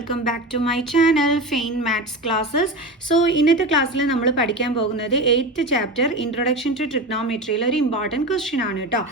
Welcome back to my channel fine maths classes. So ഇന്നത്തെ ക്ലാസ്സിൽ നമ്മൾ പഠിക്കാൻ പോകുന്നത് 8th ചാപ്റ്റർ ഇൻട്രൊഡക്ഷൻ ടു ട്രിഗ്നോമെട്രിയിൽ ഒരു ഇമ്പോർട്ടൻറ്റ് ക്വസ്റ്റ്യൻ ആണ് കേട്ടോ.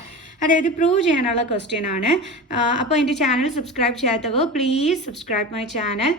അതായത് പ്രൂവ് ചെയ്യാനുള്ള ക്വസ്റ്റ്യൻ ആണ്. അപ്പോൾ എൻ്റെ ചാനൽ സബ്സ്ക്രൈബ് ചെയ്യാത്തവർ പ്ലീസ് സബ്സ്ക്രൈബ് മൈ ചാനൽ.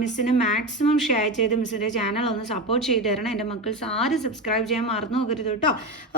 മിസ്സിന് മാക്സിമം ഷെയർ ചെയ്ത് മിസ്സിൻ്റെ ചാനൽ ഒന്ന് സപ്പോർട്ട് ചെയ്ത് തരണം. എൻ്റെ മക്കൾസ് ആരും സബ്സ്ക്രൈബ് ചെയ്യാൻ മറന്നു പോകരുത് കേട്ടോ.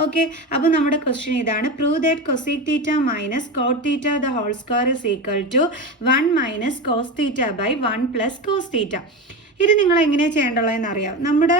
ഓക്കെ, അപ്പോൾ നമ്മുടെ ക്വസ്റ്റ്യൻ ഇതാണ്. Prove that cosec theta minus cot theta the whole square is equal to 1 minus cos theta by 1 plus cos theta. ഇത് നിങ്ങൾ എങ്ങനെയാണ് ചെയ്യേണ്ടതെന്ന് അറിയാം. നമ്മുടെ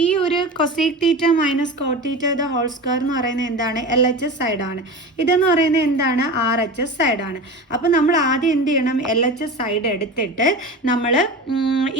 ഈ ഒരു cosec theta minus cot theta the whole square എന്ന് പറയുന്നത് എന്താണ്? LHS സൈഡാണ്. ഇതെന്ന് പറയുന്നത് എന്താണ്? RHS സൈഡാണ്. അപ്പോൾ നമ്മൾ ആദ്യം എന്ത് ചെയ്യണം? LHS സൈഡ് എടുത്തിട്ട് നമ്മൾ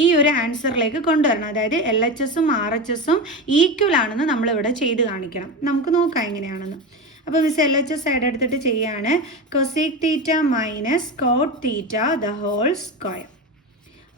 ഈ ഒരു ആൻസറിലേക്ക് കൊണ്ടുവരണം. അതായത് LHSഉം RHSഉം ഈക്വൽ ആണെന്ന് നമ്മളിവിടെ ചെയ്ത് കാണിക്കണം. നമുക്ക് നോക്കാം എങ്ങനെയാണെന്ന്. അപ്പോൾ മിസ് LHS സൈഡ് എടുത്തിട്ട് ചെയ്യാണ്. Cosec theta minus cot theta the whole square.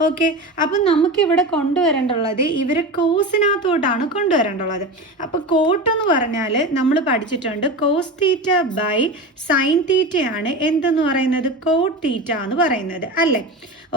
Okay, അപ്പം നമുക്കിവിടെ കൊണ്ടുവരേണ്ടുള്ളത് ഇവർ കോസിനകത്തോട്ടാണ് കൊണ്ടുവരേണ്ടുള്ളത്. അപ്പോൾ കോട്ട് എന്ന് പറഞ്ഞാൽ നമ്മൾ പഠിച്ചിട്ടുണ്ട് കോസ് തീറ്റ ബൈ സൈൻ തീറ്റയാണ് എന്തെന്ന് പറയുന്നത്? കോട്ട് തീറ്റ എന്ന് പറയുന്നത് അല്ലേ?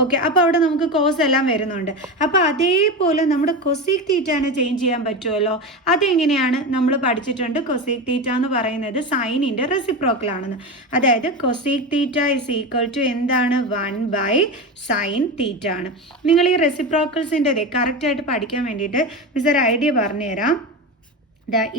ഓക്കെ, അപ്പോൾ അവിടെ നമുക്ക് കോസ് എല്ലാം വരുന്നുണ്ട്. അപ്പോൾ അതേപോലെ നമ്മുടെ കൊസീക് തീറ്റാനെ ചേഞ്ച് ചെയ്യാൻ പറ്റുമല്ലോ. അതെങ്ങനെയാണ്? നമ്മൾ പഠിച്ചിട്ടുണ്ട് കൊസീക് തീറ്റ എന്ന് പറയുന്നത് സൈനിൻ്റെ റെസിപ്രോക്കലാണെന്ന്. അതായത് cosec theta is equal to എന്താണ്? 1 ബൈ സൈൻ തീറ്റ ആണ്. നിങ്ങൾ ഈ റെസിപ്രോക്കൽസിൻ്റെ കറക്റ്റായിട്ട് പഠിക്കാൻ വേണ്ടിയിട്ട് മിസ് ഒരു ഐഡിയ പറഞ്ഞുതരാം.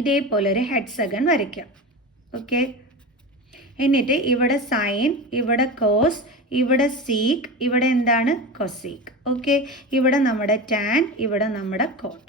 ഇതേപോലെ ഒരു ഹെക്സഗൺ വരയ്ക്കാം. ഓക്കെ, എന്നിട്ട് ഇവിടെ സൈൻ, ഇവിടെ കോസ്, ഇവിടെ സീക്ക്, ഇവിടെ എന്താണ്? കൊസീക്ക്. ഓക്കെ, ഇവിടെ നമ്മുടെ ടാൻ, ഇവിടെ നമ്മുടെ കോട്ട്.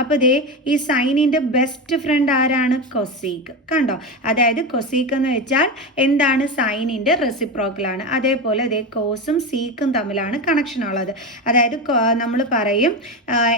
അപ്പോൾ ദേ ഈ സൈനിൻ്റെ ബെസ്റ്റ് ഫ്രണ്ട് ആരാണ്? കൊസീക്ക്. കണ്ടോ? അതായത് കൊസീക്ക് എന്ന് വെച്ചാൽ എന്താണ്? സൈനിൻ്റെ റെസിപ്രോക്കലാണ്. അതേപോലെ ദേ കോസും സീക്കും തമ്മിലാണ് കണക്ഷൻ ഉള്ളത്. അതായത് നമ്മൾ പറയും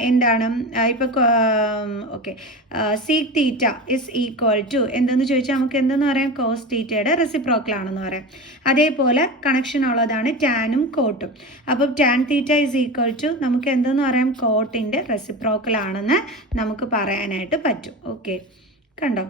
എന്താണ് ഇപ്പോൾ okay sec theta is equal to എന്തെന്ന് ചോദിച്ചാൽ നമുക്ക് എന്തെന്ന് പറയാം? കോസ് തീറ്റയുടെ റെസിപ്രോക്കലാണെന്ന് പറയാം. അതേപോലെ കണക്ഷൻ ഉള്ളതാണ് ടാനും കോട്ടും. അപ്പോൾ tan theta is equal to നമുക്ക് എന്തെന്ന് പറയാം? കോട്ടിൻ്റെ റെസിപ്രോക്കലാണെന്ന് നമുക്ക് പറയാനായിട്ട് പറ്റും. ഓക്കെ, കണ്ടോ?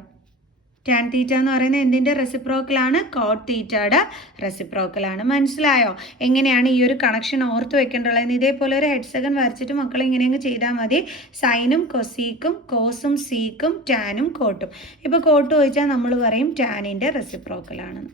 ടാൻ തീറ്റ എന്ന് പറയുന്നത് എന്തിൻ്റെ റെസിപ്രോക്കലാണ്? കോട്ട് തീറ്റയുടെ റെസിപ്രോക്കലാണ്. മനസ്സിലായോ എങ്ങനെയാണ് ഈ ഒരു കണക്ഷൻ ഓർത്ത് വെക്കേണ്ടത്? ഇതേപോലെ ഒരു ഹെക്സഗൺ വരച്ചിട്ട് മക്കൾ ഇങ്ങനെയങ്ങ് ചെയ്താൽ മതി. സൈനും കൊസീക്കും, കോസും സീക്കും, ടാനും കോട്ടും. ഇപ്പോൾ കോട്ട് ചോദിച്ചാൽ നമ്മൾ പറയും ടാനിൻ്റെ റെസിപ്രോക്കലാണെന്ന്.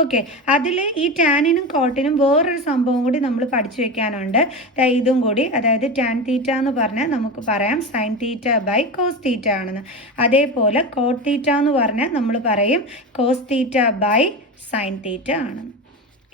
ഓക്കെ, അതിൽ ഈ ടാനിനും കോട്ടിനും വേറൊരു സംഭവം കൂടി നമ്മൾ പഠിച്ചു വെക്കാനുണ്ട്. ഇതും കൂടി, അതായത് ടാൻ തീറ്റ എന്ന് പറഞ്ഞാൽ നമുക്ക് പറയാം sine theta by cos theta ആണെന്ന്. അതേപോലെ കോട്ട് തീറ്റ എന്ന് പറഞ്ഞാൽ നമ്മൾ പറയും cos theta by sine theta ആണെന്ന്.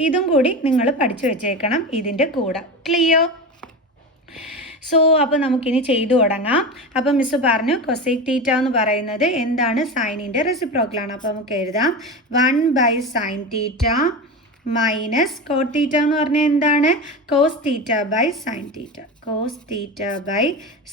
ഇതും കൂടി നിങ്ങൾ പഠിച്ചു വെച്ചേക്കണം ഇതിൻ്റെ കൂടെ. ക്ലിയർ? സോ അപ്പോൾ നമുക്കിനി ചെയ്തു തുടങ്ങാം. അപ്പോൾ മിസ് പറഞ്ഞു കൊസീക് തീറ്റ എന്ന് പറയുന്നത് എന്താണ്? സൈനിൻ്റെ റെസിപ്രോക്കലാണ്. അപ്പോൾ നമുക്ക് എഴുതാം 1 by sine theta minus cot theta എന്ന് പറഞ്ഞാൽ എന്താണ്? Cos theta by sine theta. Cos theta by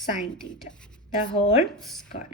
sine theta the whole square.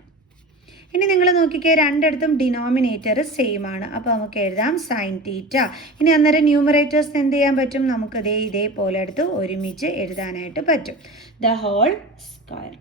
ഇനി നിങ്ങൾ നോക്കിക്കേ, രണ്ടിടത്തും ഡിനോമിനേറ്റർ സെയിം ആണ്. അപ്പോൾ നമുക്ക് എഴുതാം സൈൻ തീറ്റ. ഇനി അന്നേരം ന്യൂമറേറ്റേഴ്സ് എന്ത് ചെയ്യാൻ പറ്റും? നമുക്ക് ഇതേപോലെ എടുത്ത് ഒരുമിച്ച് എഴുതാനായിട്ട് പറ്റും. The whole square.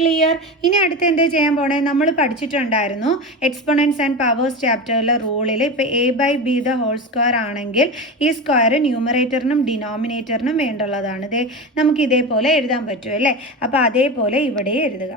ക്ലിയർ? ഇനി അടുത്ത് എന്ത് ചെയ്യാൻ പോണേ? നമ്മൾ പഠിച്ചിട്ടുണ്ടായിരുന്നു എക്സ്പോണൻസ് ആൻഡ് പവേഴ്സ് ചാപ്റ്ററിലെ റൂളിൽ ഇപ്പോൾ a by B the whole square ആണെങ്കിൽ ഈ സ്ക്വയർ ന്യൂമറേറ്ററിനും ഡിനോമിനേറ്ററിനും വേണ്ടുള്ളതാണ്. നമുക്ക് ഇതേപോലെ എഴുതാൻ പറ്റും അല്ലേ? അപ്പോൾ അതേപോലെ ഇവിടെ എഴുതുക.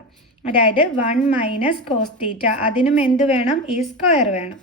അതായത് 1 മൈനസ് കോസ് തീറ്റ, അതിനും എന്ത് വേണം? ഈ സ്ക്വയർ വേണം.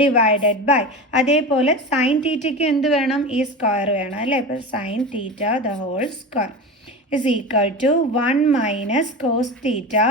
ഡിവൈഡഡ് ബൈ അതേപോലെ സൈൻ തീറ്റയ്ക്ക് എന്ത് വേണം? ഈ സ്ക്വയർ വേണം അല്ലേ? ഇപ്പോൾ sine theta the whole square is equal to 1 minus cos theta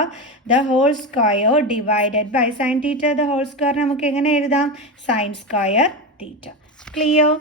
the whole square divided by sin theta the whole square. നമുക്ക് എങ്ങനെ എഴുതാം? sin square theta. ക്ലിയർ?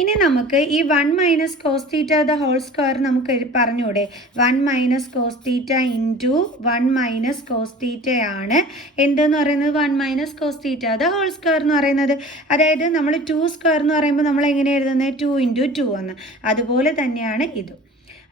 ഇനി നമുക്ക് ഈ 1 minus cos theta the whole square നമുക്ക് പറഞ്ഞൂടെ? 1 minus cos theta into 1 minus cos തീറ്റയാണ് എന്തെന്ന് പറയുന്നത്? 1 minus cos theta the whole square എന്ന് പറയുന്നത്. അതായത് നമ്മൾ 2 സ്ക്വയർ എന്ന് പറയുമ്പോൾ നമ്മൾ എങ്ങനെ എഴുതുന്നത്? 2 ഇൻറ്റു 2 എന്ന്. അതുപോലെ തന്നെയാണ് ഇതും.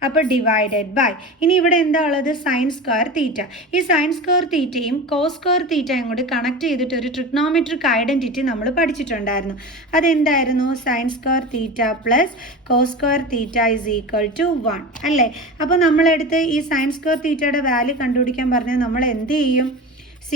അപ്പോൾ ഡിവൈഡഡ് ബൈ ഇനി ഇവിടെ എന്താ ഉള്ളത്? Sine square theta. ഈ സൈൻ സ്ക്വയർ തീറ്റയും കോസ് സ്ക്വയർ തീറ്റയും കൂടി കണക്ട് ചെയ്തിട്ട് ഒരു ട്രിഗ്നോമെട്രിക് ഐഡൻറ്റിറ്റി നമ്മൾ പഠിച്ചിട്ടുണ്ടായിരുന്നു. അതെന്തായിരുന്നു? Sine square theta plus cos square theta is equal to 1 അല്ലേ? അപ്പോൾ നമ്മളെടുത്ത് ഈ സൈൻ സ്ക്വയർ തീറ്റയുടെ വാല്യൂ കണ്ടുപിടിക്കാൻ പറഞ്ഞാൽ നമ്മൾ എന്ത് ചെയ്യും?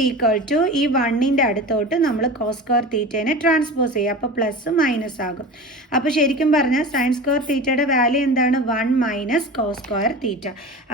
ഈക്വൽ ടു ഈ 1ൻ്റെ അടുത്തോട്ട് നമ്മൾ കോസ് സ്ക്വയർ തീറ്റേനെ ട്രാൻസ്പോസ് ചെയ്യുക. അപ്പോൾ പ്ലസ് മൈനസ് ആകും. അപ്പോൾ ശരിക്കും പറഞ്ഞാൽ സൈൻ സ്ക്വയർ തീറ്റയുടെ വാല്യൂ എന്താണ്? 1 മൈനസ് കോസ് സ്ക്വയർ തീറ്റ.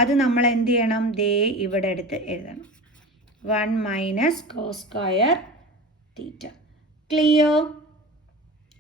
അത് നമ്മൾ എന്ത് ചെയ്യണം? ദേ ഇവിടെ എടുത്ത് എഴുതണം. 1 minus cos square theta. Clear?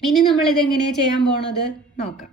ഇനി നമ്മളിതെങ്ങനെയാണ് ചെയ്യാൻ പോണത് നോക്കാം.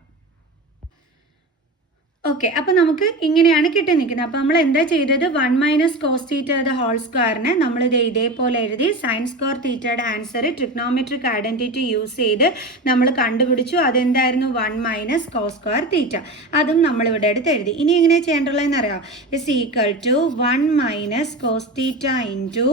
ഓക്കെ, അപ്പോൾ നമുക്ക് ഇങ്ങനെയാണ് കിട്ടി നിൽക്കുന്നത്. അപ്പോൾ നമ്മൾ എന്താ ചെയ്തത്? 1 മൈനസ് കോസ് തീറ്റയുടെ ഹോൾ സ്ക്വയറിനെ നമ്മളിത് ഇതേപോലെ എഴുതി സൈൻ സ്ക്വയർ തീറ്റയുടെ ആൻസർ ട്രിഗ്നോമെട്രിക് ഐഡൻറ്റിറ്റി യൂസ് ചെയ്ത് നമ്മൾ കണ്ടുപിടിച്ചു. അതെന്തായിരുന്നു? 1 മൈനസ് കോസ് സ്ക്വയർ തീറ്റ. അതും നമ്മളിവിടെ എടുത്ത് എഴുതി. ഇനി എങ്ങനെ ചെയ്യേണ്ടുള്ളതെന്ന് അറിയാം? Is equal to 1 minus cos theta into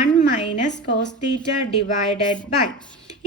1 minus cos theta divided by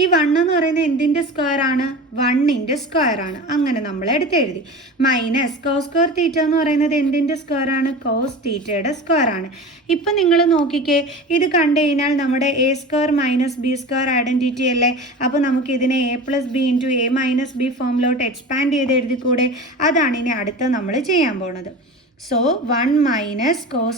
ഈ 1 എന്ന് പറയുന്നത് എന്തിൻ്റെ സ്ക്വയർ ആണ്? 1ൻ്റെ സ്ക്വയർ ആണ്. അങ്ങനെ നമ്മൾ എടുത്തെഴുതി. മൈനസ് കോസ് സ്ക്വയർ തീറ്റ എന്ന് പറയുന്നത് എന്തിൻ്റെ സ്ക്വയർ ആണ്? കോസ് തീറ്റയുടെ സ്ക്വയർ ആണ്. ഇപ്പം നിങ്ങൾ നോക്കിക്കേ, ഇത് കണ്ടു കഴിഞ്ഞാൽ നമ്മുടെ A square minus B square identity അല്ലേ? അപ്പോൾ നമുക്ക് ഇതിനെ A plus B into A minus B ഫോമിലോട്ട് എക്സ്പാൻഡ് ചെയ്ത് എഴുതിക്കൂടെ? അതാണ് ഇനി അടുത്ത നമ്മൾ ചെയ്യാൻ പോണത്. So 1 minus cos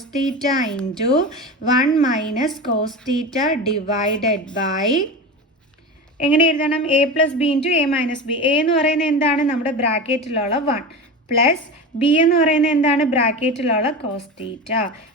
theta into 1 minus cos theta divided by എങ്ങനെ എഴുതണം? A plus B into A minus B. A എന്ന് പറയുന്നത് എന്താണ്? നമ്മുടെ ബ്രാക്കറ്റിലുള്ള 1 പ്ലസ് ബി എന്ന് പറയുന്നത് എന്താണ്? ബ്രാക്കറ്റിലുള്ള കോസ് തീറ്റ.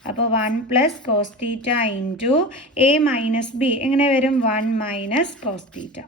അപ്പോൾ 1 plus cos theta into A minus B എങ്ങനെ വരും? 1 മൈനസ് കോസ് തീറ്റ.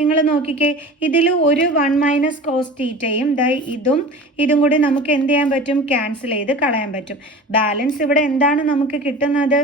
നിങ്ങൾ നോക്കിക്കേ, ഇതിൽ ഒരു 1 മൈനസ് കോസ് തീറ്റയും ഇതും കൂടി നമുക്ക് എന്ത് ചെയ്യാൻ പറ്റും? ക്യാൻസൽ ചെയ്ത് കളയാൻ പറ്റും. ബാലൻസ് ഇവിടെ എന്താണ് നമുക്ക് കിട്ടുന്നത്?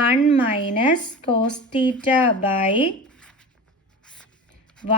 1 minus cos theta by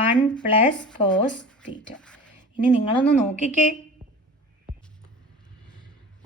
1 plus cos theta. ഇനി നിങ്ങളൊന്ന് നോക്കിക്കേ,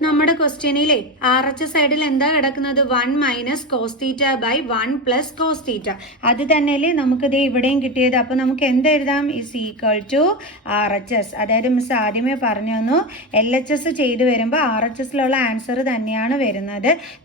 നമ്മുടെ ക്വസ്റ്റ്യനിലെ RHS സൈഡിൽ എന്താ കിടക്കുന്നത്? 1 minus cos theta by 1 plus cos theta. അത് തന്നെയല്ലേ നമുക്കിത് ഇവിടെയും കിട്ടിയത്. അപ്പോൾ നമുക്ക് എന്തെഴുതാം? Is equal to RHS. അതായത് മിസ് ആദ്യമേ പറഞ്ഞു തന്നു, LHS ചെയ്ത് വരുമ്പോൾ RHSലുള്ള ആൻസർ തന്നെയാണ്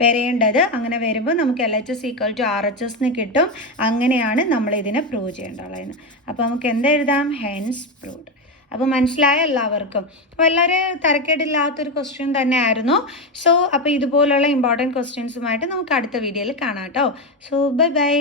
വരേണ്ടത്. അങ്ങനെ വരുമ്പോൾ നമുക്ക് LHS ഈക്വൽ ടു RHS എന്ന് കിട്ടും. അങ്ങനെയാണ് നമ്മൾ ഇതിനെ പ്രൂവ് ചെയ്യേണ്ടത്. അപ്പോൾ നമുക്ക് എന്തെഴുതാം? Hence proved. അപ്പോൾ മനസ്സിലായ എല്ലാവർക്കും? അപ്പോൾ വളരെ തരക്കേടില്ലാത്തൊരു ക്വസ്റ്റ്യൻ തന്നെയായിരുന്നു. സോ അപ്പോൾ ഇതുപോലുള്ള ഇമ്പോർട്ടൻറ്റ് ക്വസ്റ്റ്യൻസുമായിട്ട് നമുക്ക് അടുത്ത വീഡിയോയിൽ കാണാം കേട്ടോ. So by.